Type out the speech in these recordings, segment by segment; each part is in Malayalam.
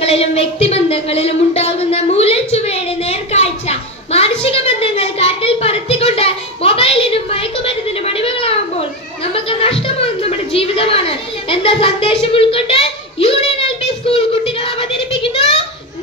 ബന്ധങ്ങളിലും വ്യക്തിബന്ധങ്ങളിലും ഉണ്ടാകുന്ന മൂലച്ചുവയുടെ നേർക്കാഴ്ച. മാനുഷിക ബന്ധങ്ങൾ കാറ്റിൽ പറത്തിക്കൊണ്ട് മൊബൈലിനും മയക്കുമരുന്നിനും അടിമകളാകുമ്പോൾ നമുക്ക് നഷ്ടമാകുന്ന നമ്മുടെ ജീവിതമാണ് എന്ന സന്ദേശം ഉൾക്കൊണ്ട് യൂണിയൻ LP സ്കൂൾ കുട്ടികൾ അവതരിപ്പിക്കുന്നു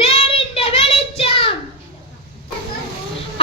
നേരിന്റെ വെളിച്ചം.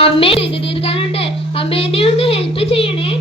അമ്മ ഇത് തീർക്കാനുണ്ട്, അമ്മ എന്നെ ഒന്ന് ഹെൽപ്പ് ചെയ്യണേ.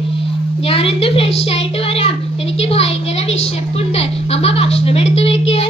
ഞാനെന്ത് ഫ്രഷ് ആയിട്ട് വരാം, എനിക്ക് ഭയങ്കര വിശപ്പുണ്ട്. അമ്മ ഭക്ഷണം എടുത്തു വെക്ക്.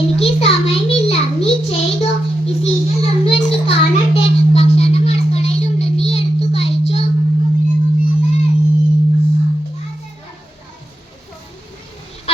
എനിക്ക് സമയമില്ല, നീ ചെയ്തോ. ഈ സീരിയൽ ഒന്നും എനിക്ക് കാണട്ടെ. ഭക്ഷണം അടുക്കളയിലുണ്ട്, നീ എടുത്തു കഴിച്ചോ.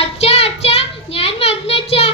അച്ഛാ അച്ഛാ, ഞാൻ വന്നച്ഛാ.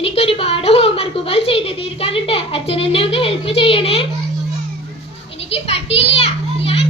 എനിക്കൊരുപാട് ഹോംവർക്കുകൾ ചെയ്ത് തീർക്കാനുണ്ട്. അച്ഛൻ എന്നെ ഒന്ന് ഹെൽപ്പ് ചെയ്യണേ. എനിക്ക് പറ്റില്ല, ഞാൻ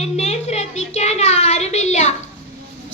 എന്നെ ശ്രദ്ധിക്കാൻ ആരുമില്ല.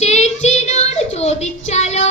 ചേച്ചിയോട് ചോദിച്ചാലോ?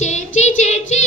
ചേച്ചി ചേച്ചി.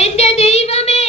എന്റെ ദൈവമേ,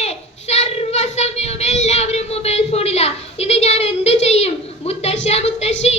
സർവ്വസമയവും എല്ലാവരും മൊബൈൽ ഫോണിലാ. ഇത് ഞാൻ എന്തു ചെയ്യും? മുത്തശ്ശ മുത്തശ്ശി.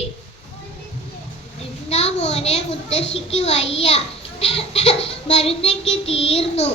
എന്താ മോനെ, മുത്തശ്ശിക്ക് വയ്യ, മരുന്നൊക്കെ തീർന്നു.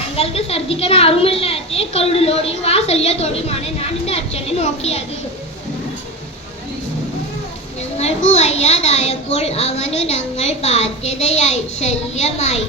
ഞങ്ങൾക്ക് ശ്രദ്ധിക്കാൻ ആരുമില്ലാതെ കരുടിലോടെയും വാത്സല്യത്തോടെയുമാണ് ഞാൻ എന്റെ അച്ഛനെ നോക്കിയത്. ഞങ്ങൾക്ക് വയ്യാതായപ്പോൾ അവനു ഞങ്ങൾ ബാധ്യതയായി, ശല്യമായി.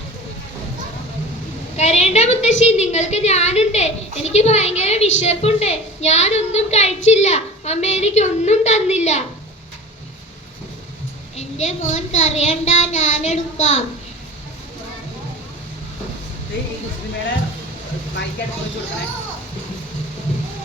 കരയേണ്ട മുത്തശ്ശി, നിങ്ങൾക്ക് ഞാനുണ്ട്. എനിക്ക് ഭയങ്കര വിശപ്പുണ്ട്. ഞാനൊന്നും കഴിച്ചില്ല. അമ്മ എനിക്കൊന്നും തന്നില്ല. എന്റെ മോൻ കരയണ്ട, ഞാനെടുക്കാം.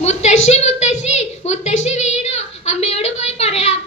മുത്തശ്ശി മുത്തശ്ശി, മുത്തശ്ശി വീണു. അമ്മയോട് പോയി പറയാം.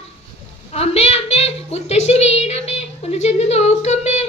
അമ്മേ അമ്മേ, മുത്തശ്ശി വീണമ്മേ, ഒന്ന് ചെന്ന് നോക്കമ്മേ.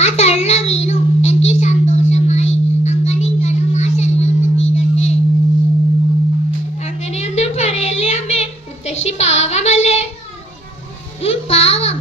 ആ തള്ള വീണു, എനിക്ക് സന്തോഷമായി. അങ്ങനെ ആ ശല്യം തീരട്ടെ. അങ്ങനെയൊന്നും പറയല്ലേ അമ്മേ, മുത്തശ്ശി പാവമല്ലേ. പാവം.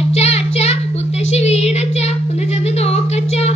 അച്ഛാ അച്ഛാ, മുത്തശ്ശി വീണച്ചാ, ഒന്ന് ചെന്ന് നോക്കച്ചാ.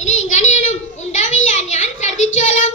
ഇനി ഇങ്ങനെയൊന്നും ഉണ്ടാവില്ല, ഞാൻ ഛർദിച്ചോളാം.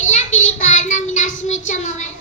എല്ലാത്തിനും കാരണം വിനാശമിച്ച മവൻ.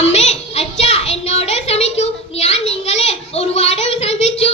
അമ്മേ അച്ഛാ, എന്നോട് ക്ഷമിക്കൂ, ഞാൻ നിങ്ങളെ ഒരുപാട് ശ്രമിച്ചു.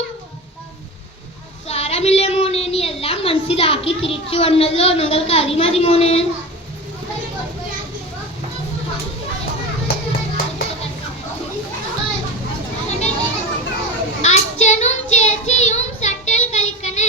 സാരമില്ല മോനെ, നീ എല്ലാം മനസ്സിലാക്കി തിരിച്ചു വന്നല്ലോ. നിങ്ങൾക്ക് അതിമതി മോനെ. അച്ഛനും ചേച്ചിയും ഷട്ടിൽ കളിക്കണേ,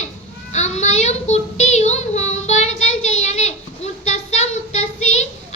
അമ്മയും കുട്ടിയും ഹോംവർക്കുകൾ ചെയ്യണേ. മുത്തശ്ശ മുത്തശ്ശി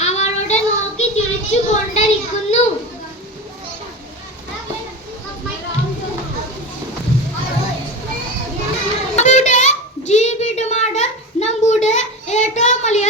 അവളോട് നോക്കി ചിരിച്ചു കൊണ്ടിരിക്കുന്നു. ജീവിതമാണ് നമ്മുടെ ഏറ്റവും വലിയ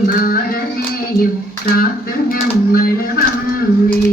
ജമീതപ്പൂമാരനെയും കാത്തു ഞമ്മള് വന്നേ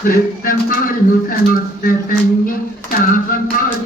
വൃത്തം പോൽ മുഖമൊത്ത തന്നെ ശാപം പോൽ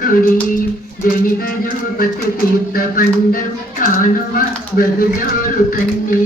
കൊടിയും ഗണിത രൂപത്തിൽ തീർത്ത പണ്ട് കാണുക ബഹുജോറു തന്നെ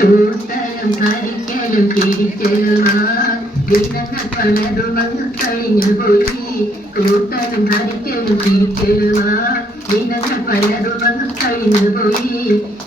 കൂട്ടലും കരിക്കലും തിരിക്കലുമാൻ ദിനങ്ങൾ പലതും വന്നു കഴിഞ്ഞു പോയി കൂട്ടലും കരിക്കലും തിരിക്കലുമാൻ ദിനങ്ങൾ പലതും വന്നു കഴിഞ്ഞു പോയി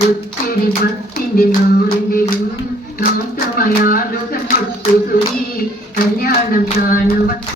ഒത്തിരി ഭക്തിന്റെ നൂറിന്റെയും നോക്കമയാളുകൾ ഒത്തുകൂടി കല്യാണം കാണുക